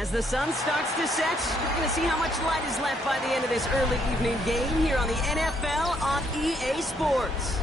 As the sun starts to set, we're going to see how much light is left by the end of this early evening game here on the NFL on EA Sports.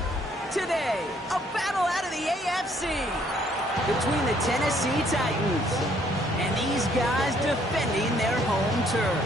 Today, a battle out of the AFC between the Tennessee Titans and these guys defending their home turf.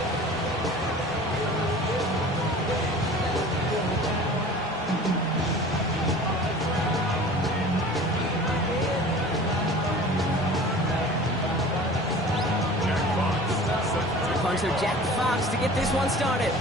Punter Jack Fox to get this one started.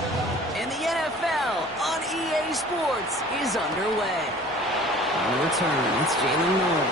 And the NFL on EA Sports is underway. On the return, it's Jalen Noel.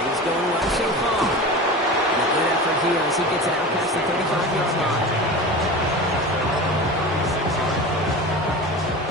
He's going well so far. And a good effort here as he gets it out past the 35-yard line.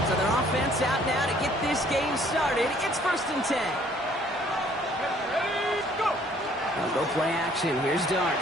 So their offense out now to get this game started. It's 1st and 10. They'll go play action. Here's Dart.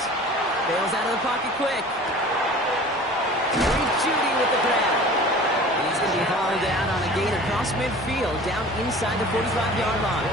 Bails out of the pocket quick. Judy with the grab. And he's going to be hauled out on a gain across midfield, down inside the 45-yard line.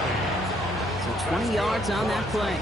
So 20 yards on that play.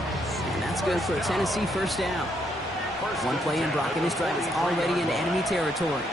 And that's good for a Tennessee first down. One play in, Brock in his drive is already into enemy territory.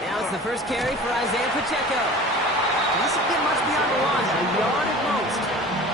Now it's the first carry for Isaiah Pacheco. He doesn't get much beyond the line, a yard at most.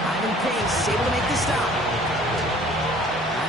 Ivan Pace able to make the stop.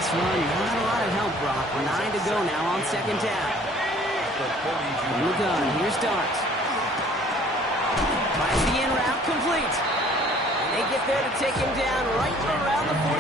Run, not a lot of help, Brock. 9 to go now on 2nd down. From the gun, here's Dart. Finds the in route, complete. And they get there to take him down right around the 41.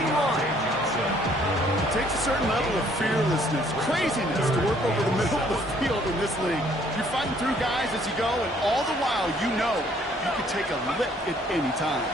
It takes a certain level of fearlessness, craziness to work over the middle of the field in this league. You're fighting through guys as you go, and all the while you know you can take a lip at any time.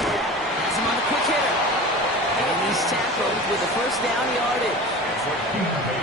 Has him on the quick hitter. And he's tackled with a first down yardage.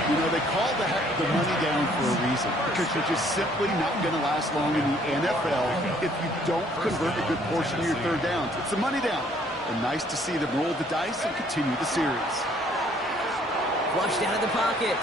You know, they call that the money down for a reason, because you're just simply not going to last long in the NFL if you don't convert a good portion of your third downs. It's the money down. And nice to see them roll the dice and continue the series. Flushed out of the pocket.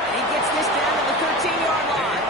And he gets this down to the 13-yard line.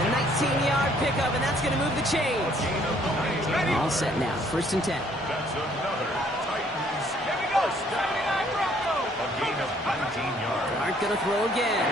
A 19-yard pickup, and that's going to move the chains. All set now. 1st and 10. That's another Titans. Here we go. 79 Broncos. A gain of 19 yards. Dart going to throw again.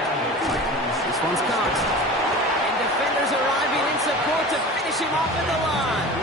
This one's caught. And defenders arriving in support to finish him off at the line.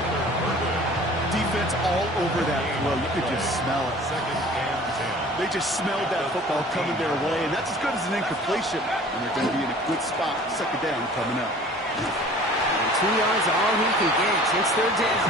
Defense all over that throw. You could just smell it. 2nd and 10. They just smelled that football coming their way, and that's as good as an incompletion. And they're going to be in a good spot. 2nd down coming up. And 2 yards all he can get. It's 3rd down.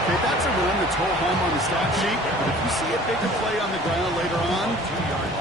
Okay, that's a run that's whole home on the stat sheet, but if you see a bigger play on the ground later on,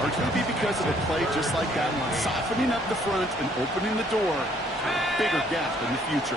it's going to be because of a play just like that one, softening up the front and opening the door for a bigger gap in the future.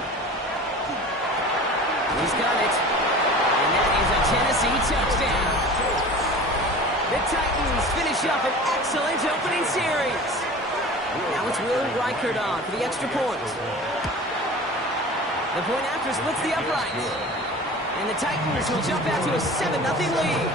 He's got it. And that is a Tennessee touchdown. The Titans finish up an excellent opening series. Now it's Will Reichard on for the extra point. The point after splits the uprights. And the Titans will jump out to a 7-0 lead.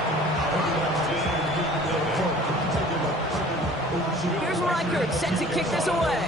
Here's Reichard set to kick this away.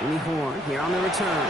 Jimmy Horn here on the return.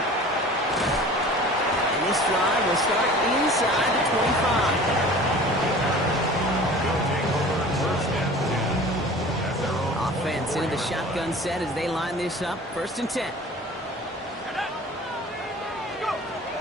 And this drive will start inside the 25. Offense into the shotgun set as they line this up. 1st and 10.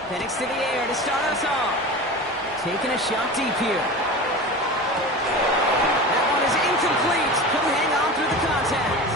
Penix to the air to start us off. Taking a shot deep here. That one is incomplete. Couldn't hang on through the contact.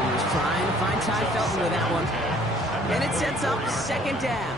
He was trying to find Ty Felton with that one. And it sets up 2nd down.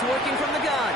Penix working from the gun.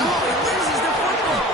Oh, he loses the football.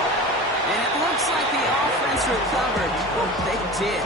And it looks like the offense recovered. Well, they did.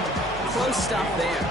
Close stuff there.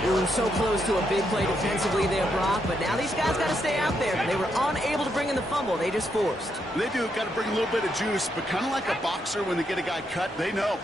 Ooh, so close to a big play defensively there, Brock. But now these guys got to stay out there. They were unable to bring in the fumble. They just forced. They do. Got to bring a little bit of juice, but kind of like a boxer when they get a guy cut, they know.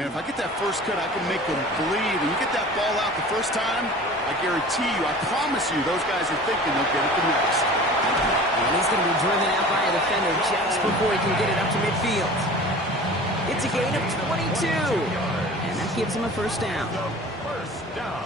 And if I get that first cut, I can make them bleed. And you get that ball out the first time, I guarantee you, I promise you, those guys are thinking they'll get it the next. And he's going to be driven out by a defender just before he can get it up to midfield. It's a gain of 22. And that gives him a first down. First down.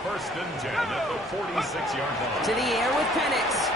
First and 10 at the 46-yard line. To the air with Penix.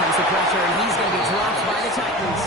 Comes the pressure, and he's going to be dropped by the Titans.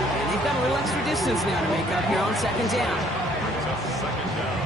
And they've got a little extra distance now to make up here on second down. Brings up second down.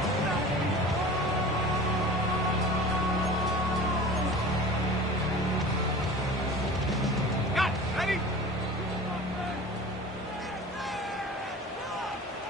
Got it. Ready?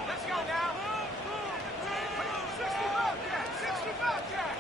Let's go now. 65, Jack. 65, Jack.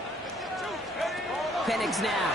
Penix now.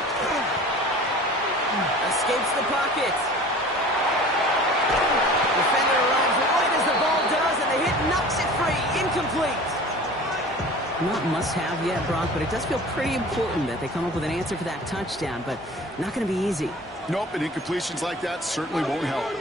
Escapes the pocket. Defender arrives right as the ball does, and the hit knocks it free. Incomplete. Not must-have yet, Brock, but it does feel pretty important that they come up with an answer for that touchdown, but not going to be easy. Nope, and incompletions like that certainly won't help.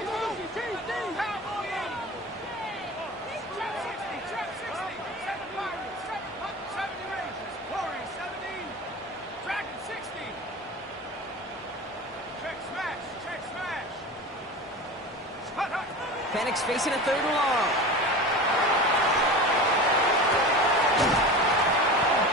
Penix facing a third and long.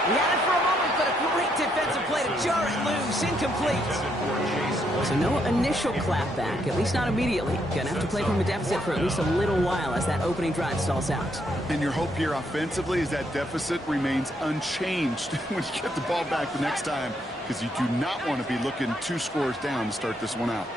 He had it for a moment, but a great defensive play to jar it loose. Incomplete. So no initial clapback, at least not immediately. Gonna have to play from a deficit for at least a little while as that opening drive stalls out. And your hope here offensively is that deficit remains unchanged when you get the ball back the next time, because you do not want to be looking 2 scores down to start this one out.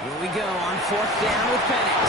Here we go on fourth down with Penix.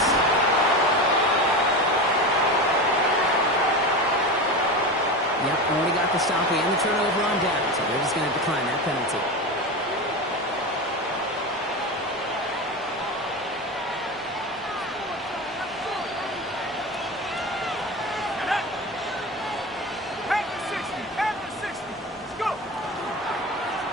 Yep, already got the stop and the turnover on down, so they're just going to decline that penalty.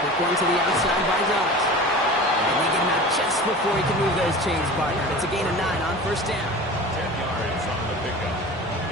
Quick one to the outside by Dart. And they get him out just before he can move those chains, partner. It's a gain of 9 on first down. 10 yards on the pickup.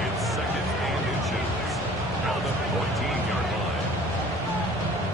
It's second and inches. Now the 14-yard line.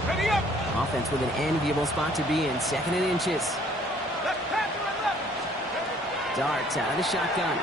Ready up. Offense with an enviable spot to be in, second and inches. Left Panther 11. Darts out of the shotgun.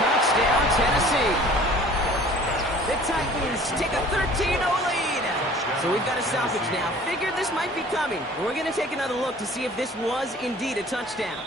Touchdown, Tennessee. The Titans take a 13-0 lead. So we've got a stoppage now. Figured this might be coming. We're going to take another look to see if this was indeed a touchdown.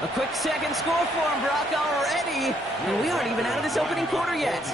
A quick second score for him, Brock, already. And we aren't even out of this opening quarter yet.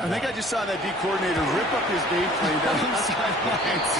I think I just saw that D coordinator rip up his game plan down the sidelines.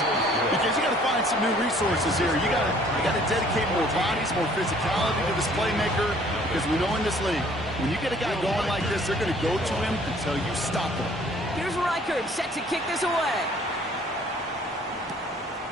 Because you got to find some new resources here. You got to dedicate more bodies, more physicality to this playmaker. Because we know in this league, when you get a guy going like this, they're going to go to him until you stop him. Here's Reichert set to kick this away.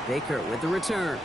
Baker with the return.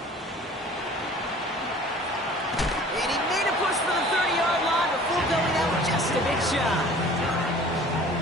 And he made a push for the 30-yard line before going out with just a big shot.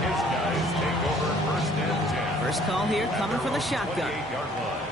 His guys take over first and 10. First call here coming from the shotgun. 28-yard line.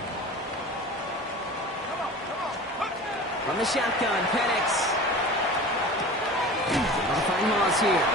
From the shotgun, Penix. Gonna find Moss here.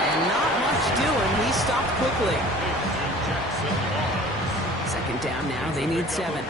And not much doing. He stopped quickly. Second down now. They need 7.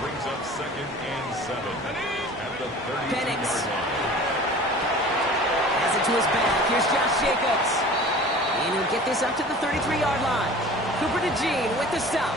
Brings up second and 7 at the 30-yard Penix line. has it to his back. Here's Josh Jacobs. And he'll get this up to the 33-yard line. Cooper DeJean with the stop.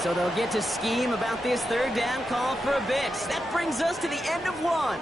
So they'll get to scheme about this third down call for a bit. That brings us to the end of one.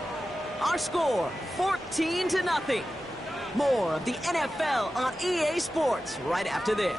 Our score, 14-0. More of the NFL on EA Sports right after this.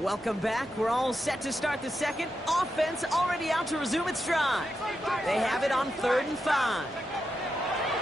Welcome back. We're all set to start the second. Offense already out to resume its drive. They have it on 3rd and 5.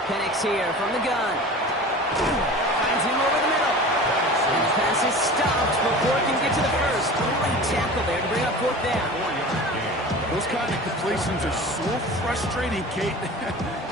Penix here from the gun. Finds him over the middle. And the pass is stopped before it can get to the first. Great tackle there to bring up 4th down. Those kind of completions are so frustrating, Kate.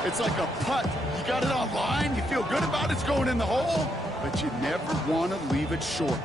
It's like a putt. You got it on line, you feel good about it's going in the hole, but you never want to leave it short.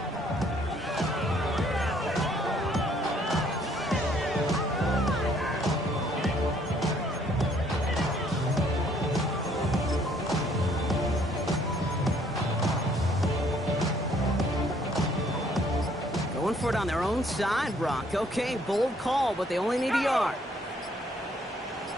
Going for it on their own side, Brock. Okay, bold call, but they only need a yard.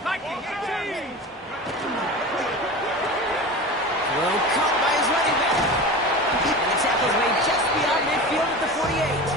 Well, caught by his running back. And the tackle's made just beyond midfield at the 48.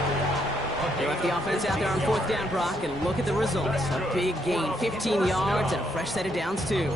They left the offense out there on 4th down, Brock, and look at the results. A big gain, 15 yards, and a fresh set of downs, too.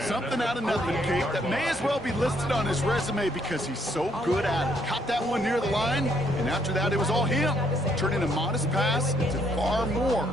Something out of nothing, Kate, that may as well be listed on his resume because he's so good at it. Caught that one near the line, and after that, it was all him. Turning a modest pass into far more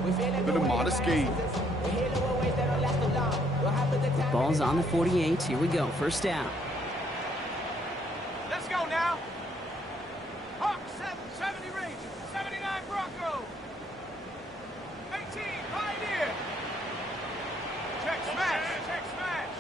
than a modest gain. The ball's on the 48. Here we go. First down. Let's go now. Hawk 70 Rangers, 79 Bronco. 18 Pioneer. Check smash, check smash.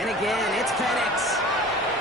And again, it's Penix.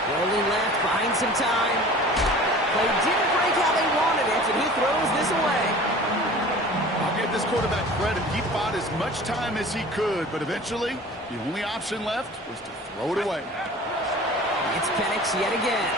Rolling left, buying some time. They didn't break how they wanted it, and he throws this away. I'll give this quarterback credit. He bought as much time as he could, but eventually, the only option left was to throw it away. It's Penix yet again.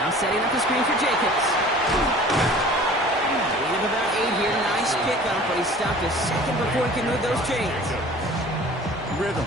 Now setting up the screen for Jacobs. Gain of about 8 here. Nice pickup, but he stopped a second before he can move those chains. Rhythm.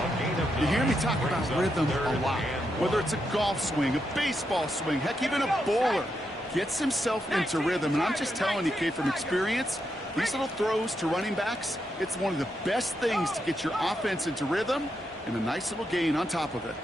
You hear me talk about rhythm a lot. Whether it's a golf swing, a baseball swing, heck, even a bowler gets himself into rhythm. And I'm just telling you, Kate, from experience, these little throws to running backs, it's one of the best things to get your offense into rhythm and a nice little gain on top of it.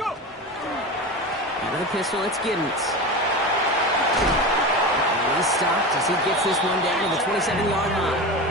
Out of the pistol, it's Giddens. And he's stopped as he gets this one down to the 27-yard line.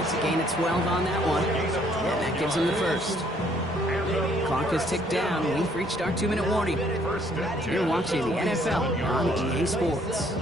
It's a gain of 12 on that one, and that gives him the first. Clock has ticked down. We've reached our 2-minute warning. You're watching the NFL on EA Sports.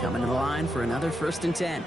Coming to the line for another 1st and 10.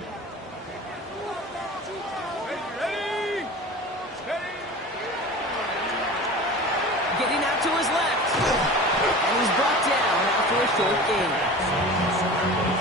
Getting out to his left. And he's brought down after a short gain.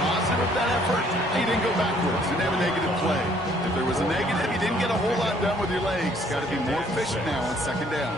Positive that effort. He didn't go backwards. Didn't have a negative play. If there was a negative, you didn't get a whole lot done with your legs. Got to be more efficient now on 2nd down.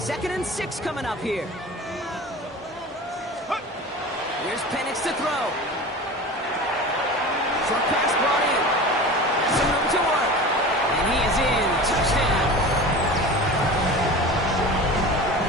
2nd and 6 coming up here. Here's Penix to throw. Short pass brought in. Has some room to work. And he is in. Touchdown.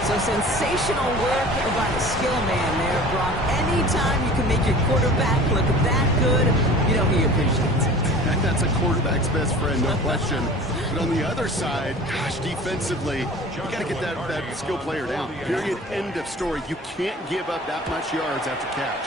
So sensational work by the skill man there, Brock. Anytime you can make your quarterback look that good, you know he appreciates it. That's a quarterback's best friend, no question. But on the other side, gosh, defensively, you got to get that skill player down. Period. End of story. You can't give up that much yards after catch.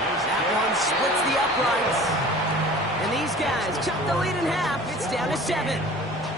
That one splits the uprights. And these guys chop the lead in half. It's down to 7.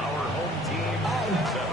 Our home team, 7.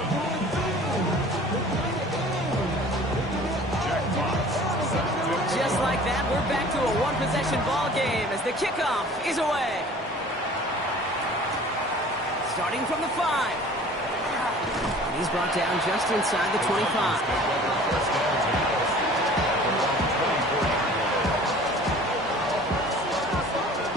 Just like that, we're back to a one-possession ball game as the kickoff is away. Starting from the 5. And he's brought down just inside the 25.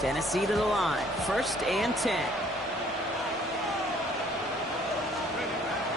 Tennessee to the line. 1st and 10.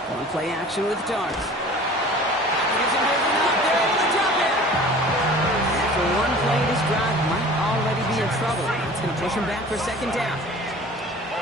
One play action with Darts. After one play, this drive might already be in trouble. It's going to push him back for 2nd down. A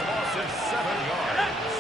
loss of 7 yards.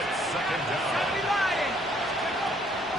It's 2nd down.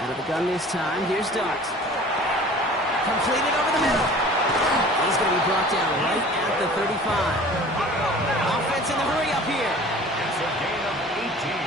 Out of the gun this time. Here's Dart. Completed over the middle. He's going to be brought down right at the 35. Offense in the hurry up here. It's a gain of 18.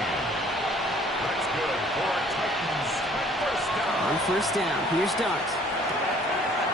That's good for Titans at first down. On first down, here's Dart.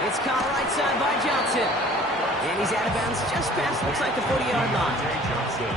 It's caught right side by Johnson. And he's out of bounds just past, looks like the 40-yard line. Jay Johnson.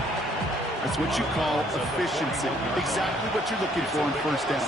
That's what you call efficiency. Exactly what you're looking for on first down.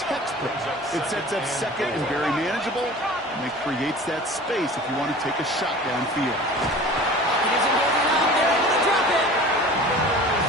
Textbook. It sets up second and very manageable, and it creates that space if you want to take a shot downfield. It isn't holding on. They're able to drop it.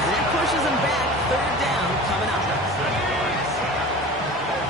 And that pushes them back. Third down coming up.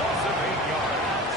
Loss of 8 yards.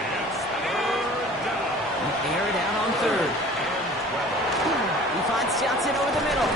It's third down. Air it out on third. He finds Johnson over the middle.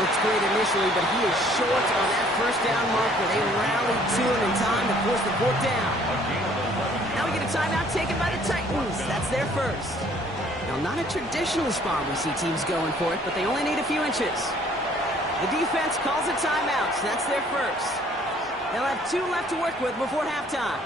Looks great initially, but he is short on that first down marker. They rallied to him in time to force the fourth down. Now we get a timeout taken by the Titans. That's their first. Now, not a traditional spot we see teams going for it, but they only need a few inches. The defense calls a timeout, so that's their first. They'll have 2 left to work with before halftime.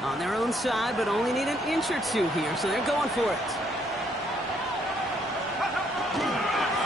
On their own side, but only need an inch or 2 here, so they're going for it.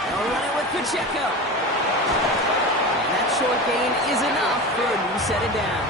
They'll run it with Pacheco. And that short gain is enough for a new set of down.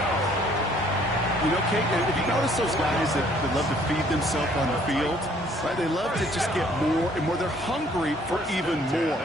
You know, Kate, if you notice those guys that love to feed themselves on the field, right? They love to just get more and more. They're hungry for even more.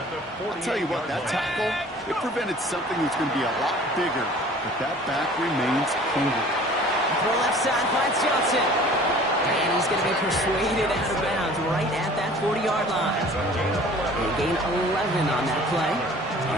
I'll tell you what, that tackle, it prevented something that's going to be a lot bigger, but that back remains hungry. Throw left side finds Johnson. And he's going to be persuaded out of bounds right at that 40-yard line. They gain 11 on that play.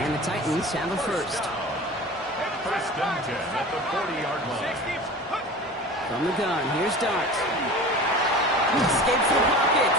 And the Titans have a first. First and 10 at the 40-yard line. From the gun, here's Dart. Escapes the pocket.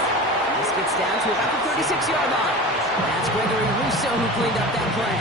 This gets down to about the 36-yard line. That's Gregory Rousseau who cleaned up that play.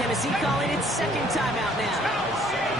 Tennessee calling its second timeout now.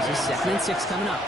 There's a 2nd and 6 coming up.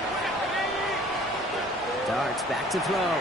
Dart's back to throw.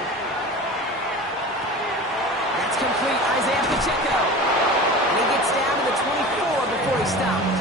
That's complete. Isaiah Pacheco. And he gets down to the 24 before he stopped.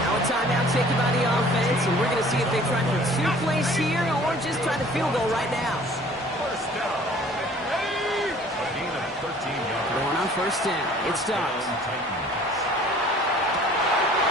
Now a timeout taken by the offense, and we're going to see if they try for 2 plays here or just try the field goal right now. First down. A gain of 13 yards. Going on first down. It's Dart.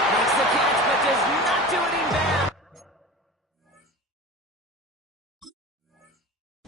Makes the catch, but does not do it in bounds.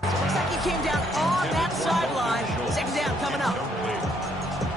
Looks like he came down on that sideline. Second down coming up.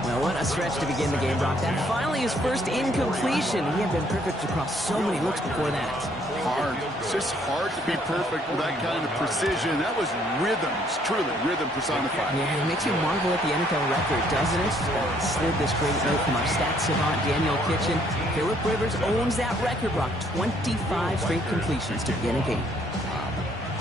Well, what a stretch to begin the game, Brock. That finally his first incompletion. He had been perfect across so many looks before that. Hard. It's just hard to be perfect with that kind of precision. That was rhythm. It's truly rhythm personified. Yeah, it makes you marvel at the NFL record, doesn't it? Slid this great note from our stats savant, Daniel Kitchen. Phillip Rivers owns that record, Brock. 25 straight completions to begin a game.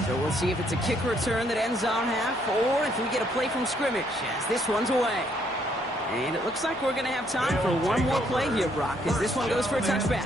So we'll see if it's a kick return that ends our half, or if we get a play from scrimmage, as this one's away. And it looks like we're going to have time for one more play here, Brock, as this one goes for a touchback.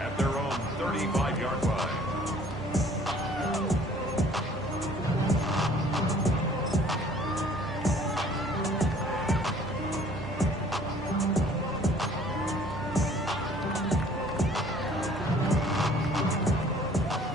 At their own 35-yard line.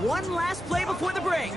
One last play before the break.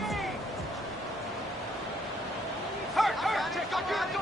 Hurt! Go get him!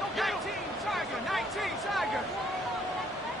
Go get him! 19 Tiger! 19 Tiger!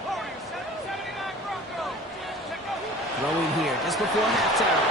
Warriors 79 Broncos! Throwing here just before halftime.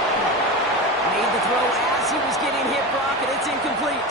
Made the throw as he was getting hit, Brock, and it's incomplete.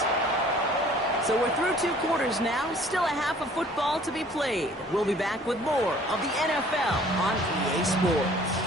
So we're through 2 quarters now. Still a half of football to be played. We'll be back with more of the NFL on EA Sports.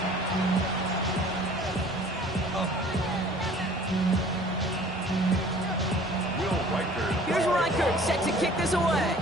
Here's Reichert set to kick this away.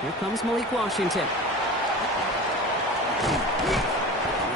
Here comes Malik Washington.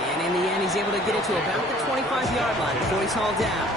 And in the end, he's able to get it to about the 25-yard line before he's hauled down.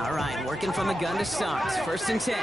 All right, working from the gun to start. First and 10.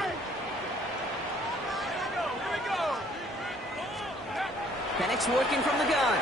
Penix working from the gun.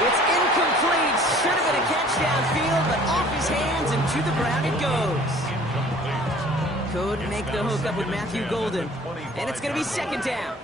It's incomplete. Should have been a catch downfield, but off his hands and to the ground it goes. Couldn't make the hook up with Matthew Golden. And it's going to be second down.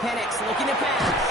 Penix looking to pass.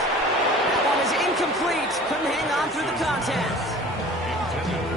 That one is incomplete. Couldn't hang on through the contest.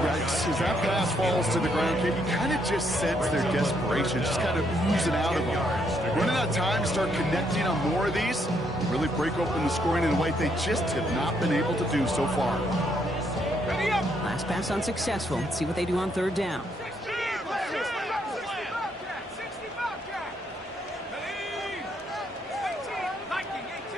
Right, as that pass falls to the ground, you kind of just sense their desperation, just kind of oozing out of them. Running out of time, start connecting on more of these, really break open the scoring in a way they just have not been able to do so far. Last pass unsuccessful. Let's see what they do on third down.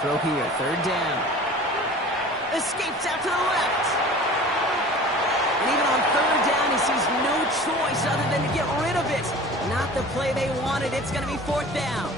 Throw here, third down. Escapes out to the left. And even on third down, he sees no choice other than to get rid of it. Not the play they wanted. It's going to be fourth down.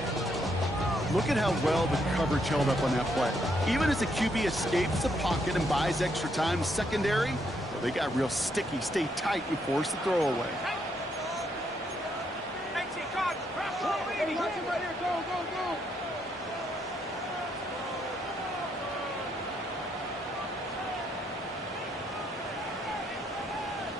Look at how well the coverage held up on that play. Even as the QB escapes the pocket and buys extra time secondary, well, they got real sticky, stay tight, and force the throwaway.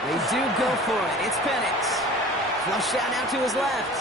They do go for it. It's Penix. Flush out now to his left.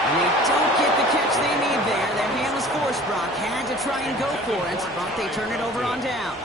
And they don't get the catch they need there. Their hand was forced, Brock. Had to try and go for it, but they turn it over on downs.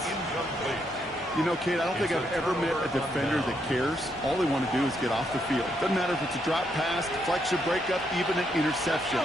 You know, Kate, I don't think I've ever met a defender that cares. All they want to do is get off the field. Doesn't matter if it's a drop pass, deflection, breakup, even an interception.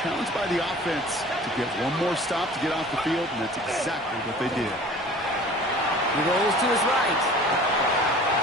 Challenged by the offense to get one more stop to get off the field, and that's exactly what they did. He rolls to his right.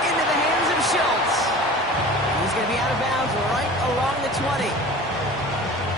Into the hands of Schultz. He's going to be out of bounds right along the 20.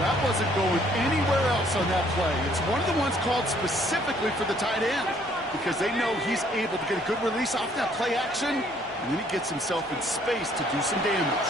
That wasn't going anywhere else on that play. It's one of the ones called specifically for the tight end because they know he's able to get a good release off that play action, and then he gets himself in space to do some damage.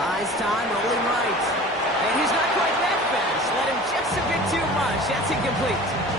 Buys time, rolling right. And he's not quite that fast. Let him just a bit too much. That's incomplete.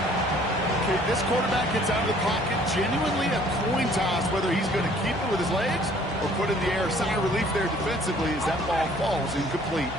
Okay, this quarterback gets out of the pocket, genuinely a coin toss whether he's going to keep it with his legs or put in the air. Sign of relief there defensively as that ball falls incomplete.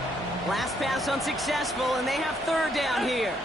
Last pass unsuccessful, and they have third down here.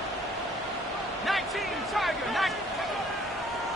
19, Tiger, 19.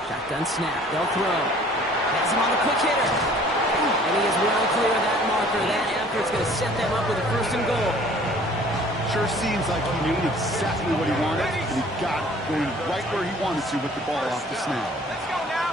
Shotgun snap, they'll throw. Has him on the quick hitter. And he is well clear of that marker. That effort's going to set them up with a first and goal. Sure seems like he knew exactly what he wanted, and he got it going right where he wanted to with the ball off the snap. Let's go now.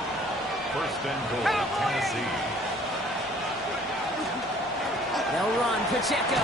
First and goal, Tennessee. They'll run. Pacheco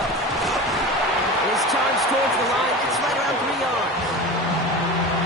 is charged towards the line. It's right around 3 yards.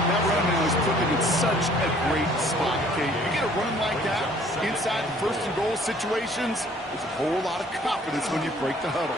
That run now is put them in such a great spot, Kate. You get a run like that inside first and goal situations, there's a whole lot of confidence when you break the huddle.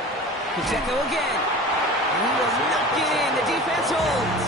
Pacheco again. And he will knock it in. The defense holds.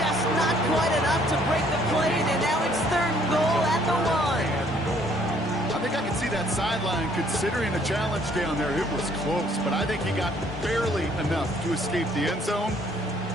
Just not quite enough to break the play, and now it's third and goal at the 1. I think I can see that sideline considering a challenge down there. It was close, but I think he got barely enough to escape the end zone.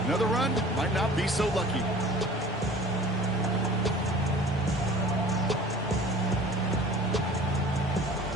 Another run might not be so lucky.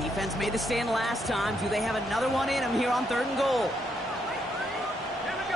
Defense made the stand last time. Do they have another one in them here on third and goal?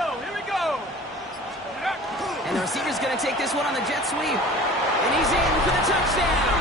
Here we go. And the receiver's going to take this one on the jet sweep. And he's in for the touchdown.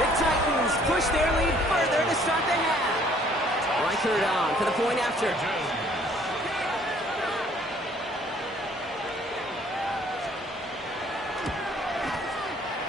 The Titans push their lead further to start the half. Reichert on for the point after.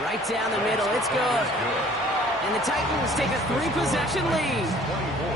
Right down the middle. It's good. And the Titans take a 3-possession lead. 24.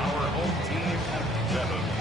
Our home team, 7.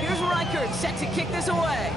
Here's Reichert set to kick this away.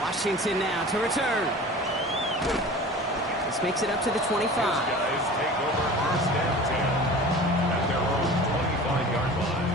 Washington now to return. This makes it up to the 25. These guys take over first and 10 at their own 25-yard line.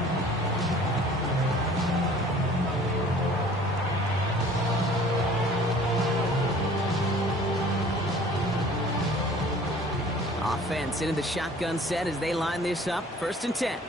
defense into the shotgun set as they line this up. 1st and 10.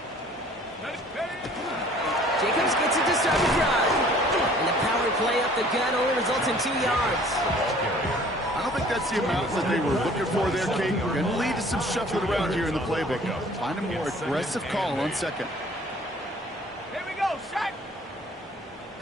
Jacobs gets it to start the drive. And the power play up the gut only results in 2 yards. I don't think that's the amount that they were looking for there, Kate. We're going to lead to some shuffling around here in the playbook. Find a more aggressive call on 2nd. Here we go, set.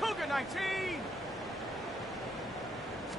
Cougar 19.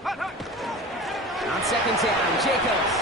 Hut, hut. On 2nd down, Jacobs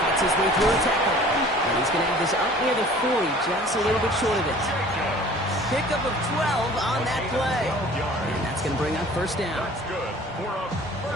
fights his way through a tackle. And he's going to have this up near the 40, just a little bit short of it. Pickup of 12 on that play. And that's going to bring up 1st down.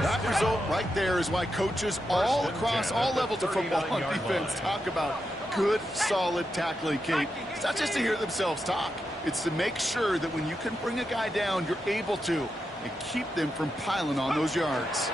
That result right there is why coaches all across all levels of football on defense talk about good, solid tackling, Kate. It's not just to hear themselves talk. It's to make sure that when you can bring a guy down, you're able to, and keep them from piling on those yards.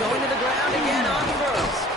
Going to the ground again on 1st.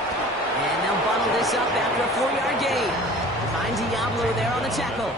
And they'll bundle this up after a 4-yard gain. Find Diablo there on the tackle.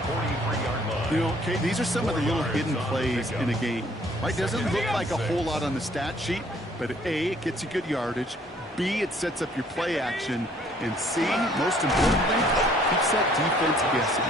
You know, Kate, these are some of the little hidden plays in a game. Right? Doesn't look like a whole lot on the stat sheet, but A, it gets you good yardage. B, it sets up your play action. And C, most importantly, keeps that defense guessing.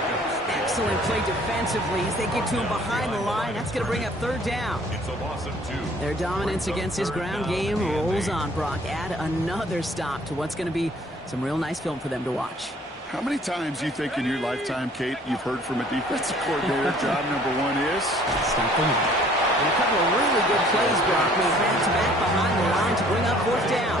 Excellent play defensively as they get to him behind the line. That's going to bring up 3rd down. It's a loss of 2. Their dominance against his ground game rolls on, Brock. Add another stop to what's going to be some real nice film for them to watch. How many times do you think in your lifetime, Kate, you've heard from a defensive coordinator, job number 1 is? Stop the run. And a couple of really good plays, Brock, made back-to-back behind the line to bring up 4th down.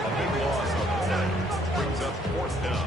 A big loss on the play. Brings up 4th down.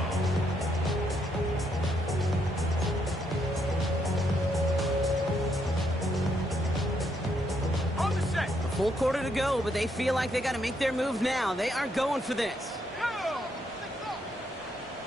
On the set. A full quarter to go, but they feel like they got to make their move now. They are going for this. Go.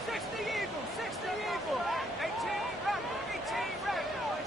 60 Eagles, 60 Eagles. 18 Rebel, 18 Rebel.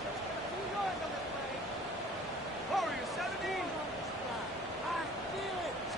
Warrior 70.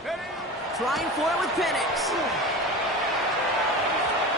Ready? Trying for it with Penix.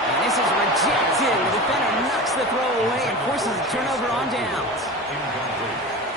And this is rejected. The defender knocks the throw away and forces a turnover on downs.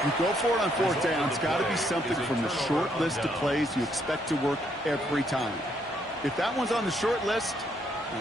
You go for it on 4th down. It's got to be something from the short list of plays you expect to work every time. If that one's on the short list,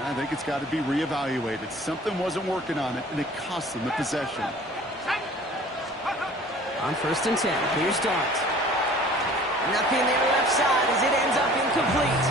I think it's got to be reevaluated. Something wasn't working on it, and it cost them the possession. On 1st and 10, here's Dart. Nothing there left side as it ends up incomplete.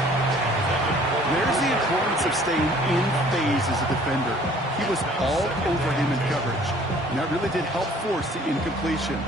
There's the importance of staying in phase as a defender. He was all over him in coverage, and that really did help force the incompletion.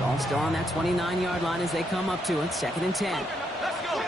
Ball still on that 29-yard line as they come up to it. 2nd and 10. Let's go.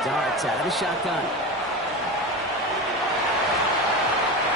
Darts out of the shotgun.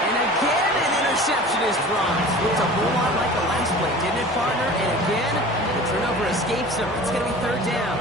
And again, an interception is dropped. Looked a whole lot like the last play, didn't it, partner? And again, the turnover escapes them. It's going to be 3rd down.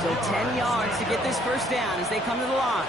Still 10 yards to get this 1st down as they come to the line.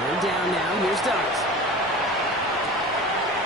3rd down now. Here's Darts.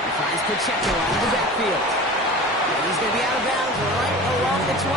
He finds Pacheco out of the backfield. And he's going to be out of bounds right along the 20.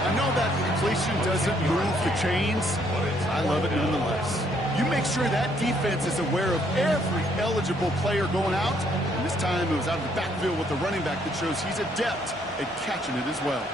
I know that completion doesn't move the chains. I love it nonetheless. You make sure that defense is aware of every eligible player going out. And this time it was out of the backfield with the running back that shows he's adept at catching it as well.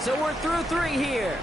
So we're through 3 here.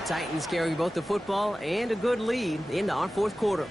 The Titans carry both the football and a good lead into our 4th quarter.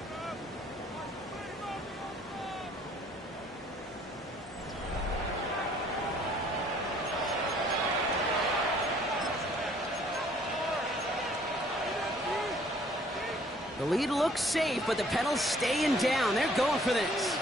The lead looks safe, but the pedals staying down. They're going for this.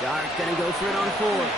Dart's going to go for it on 4th.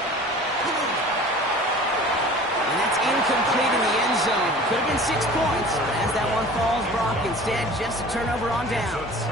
And that's incomplete in the end zone. Could have been 6 points, but as that one falls, Brock, instead, just a turnover on downs.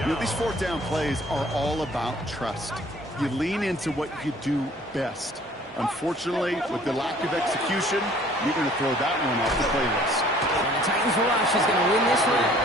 You know, these 4th down plays are all about trust. You lean into what you do best. Unfortunately, with the lack of execution, you're going to throw that one off the playlist. And the Titans rush is going to win this round.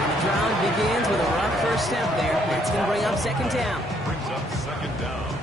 And the drive begins with a rough first step there. That's going to bring up 2nd down. Brings up 2nd down.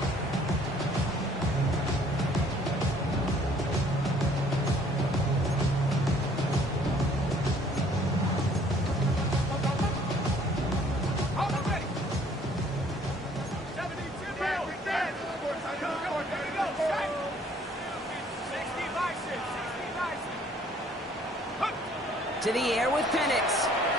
To the air with Penix.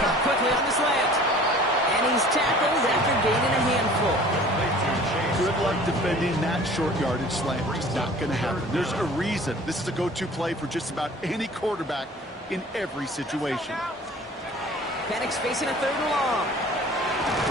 Up quickly on the slant. And he's tackled after gaining a handful. Good luck defending that short yardage slant. Just not going to happen. There's a reason this is a go-to play for just about any quarterback in every situation. Penix facing a 3rd and long.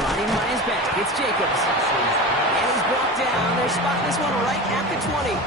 Running by his back. It's Jacobs. And he's brought down. They're spotting this one right at the 20.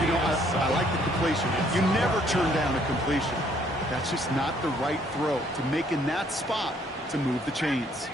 You know, I like the completion. You never turn down a completion. That's just not the right throw to make in that spot to move the chains.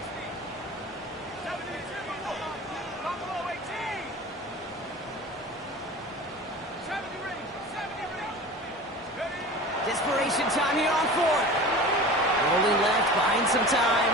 Desperation time here on 4th. Rolling left, buying some time.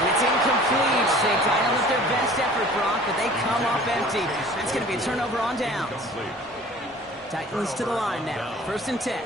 And it's incomplete. They try to lift their best effort, Brock, but they come up empty. That's going to be a turnover on downs. Titans to the line now. 1st and 10.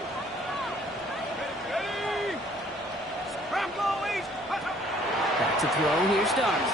Back to throw. Here starts.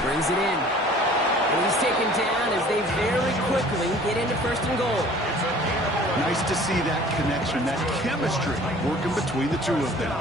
Brings it in. And he's taken down as they very quickly get into 1st and goal. Nice to see that connection, that chemistry working between the two of them.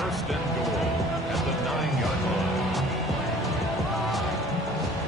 1st and goal at the 9-yard line.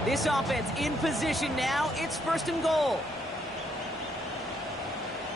This offense in position now. It's 1st and goal.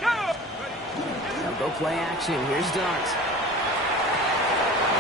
Now go play action. Here's Dart.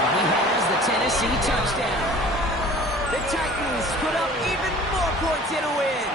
He has the Tennessee touchdown. The Titans put up even more points in a win.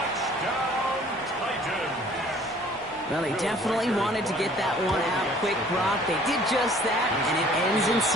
Well, they definitely wanted to get that one out quick, Brock. They did just that, and it ends in 6.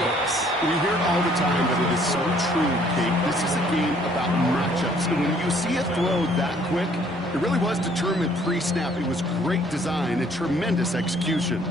We hear it all the time, but it is so true, Kate. This is a game about matchups. And when you see a throw that quick, it really was determined pre-snap. It was great design and tremendous execution.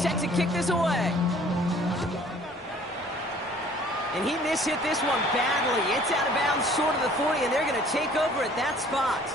Set to kick this away. And he mishit this one badly. It's out of bounds short of the 40, and they're going to take over at that spot.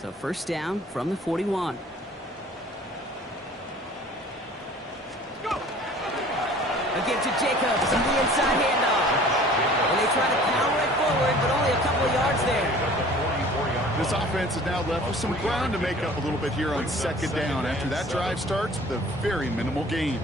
So 1st down from the 41. Again to Jacobs on the inside handoff. And they try to power it forward, but only a couple of yards there. This offense is now left with some ground to make up a little bit here on 2nd down after that drive starts with a very minimal gain.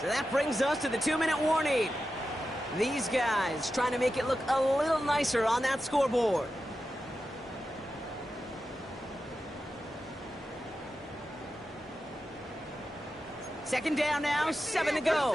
So that brings us to the 2-minute warning. These guys trying to make it look a little nicer on that scoreboard. Second down now, 7 to go.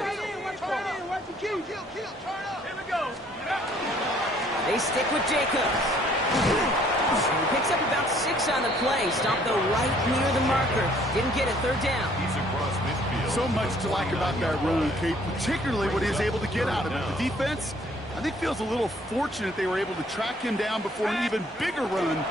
They stick with Jacobs. He picks up about 6 on the play. Stopped though right near the marker. Didn't get it. 3rd down. He's across midfield. So much to like about that run, Kate, particularly what he was able to get out of it. The defense, I think, feels a little fortunate they were able to track him down before an even bigger run and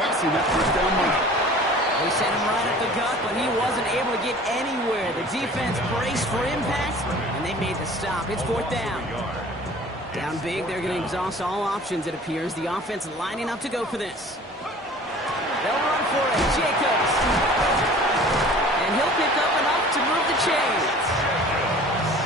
crossing that 1st down marker. They sent him right up the gut, but he wasn't able to get anywhere. The defense braced for impact, and they made the stop. It's 4th down. Down big, they're going to exhaust all options, it appears. The offense lining up to go for this. They'll run for it. Jacobs. And he'll pick up enough to move the chains.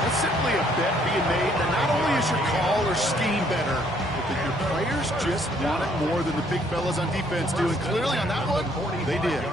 That's simply a bet being made that not only is your call or scheme better, but that your players just want it more than the big fellas on defense do. And clearly on that one, they did.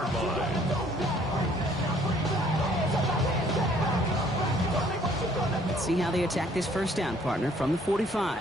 Let's see how they attack this 1st down, partner, from the 45.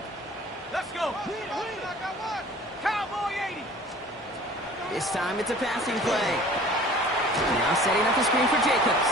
Let's go. Cowboy 80. This time it's a passing play. Now setting up the screen for Jacobs.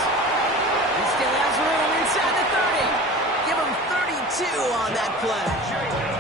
He still has room inside the 30. Give him 32 on that play.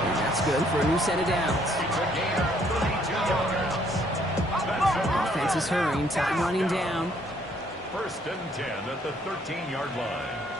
And that's good for a new set of downs. Offense is hurrying, time running down. 1st and 10 at the 13-yard line.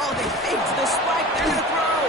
Oh, they faked the spike. They're going to throw.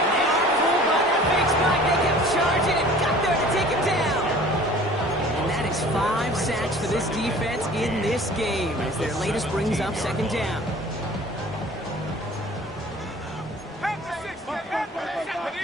And they are fooled by that fake spike. They kept charging and got there to take him down. And that is 5 sacks for this defense in this game as their latest brings up second down. Head to 60, head to 70.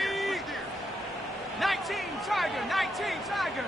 19 Tiger, 19 Tiger.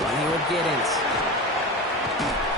Running with Giddens.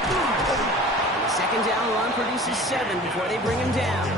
And the second down run produces 7 before they bring him down.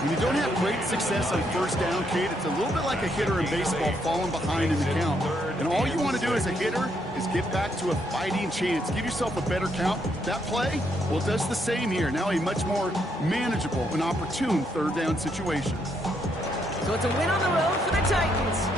When you don't have great success on first down, Kate, it's a little bit like a hitter in baseball falling behind in the count. And all you want to do as a hitter is get back to a fighting chance. Give yourself a better count. That play, well, it does the same here. Now a much more manageable and opportune third down situation. So it's a win on the road for the Titans.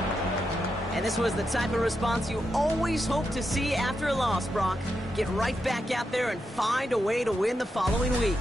And this was the type of response you always hope to see after a loss, Brock. Get right back out there and find a way to win the following week.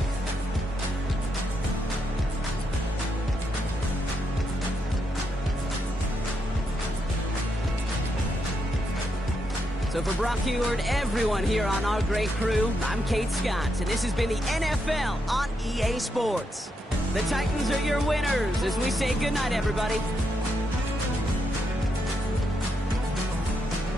So for Brock Huard, everyone here on our great crew, I'm Kate Scott, and this has been the NFL on EA Sports. The Titans are your winners as we say goodnight, everybody.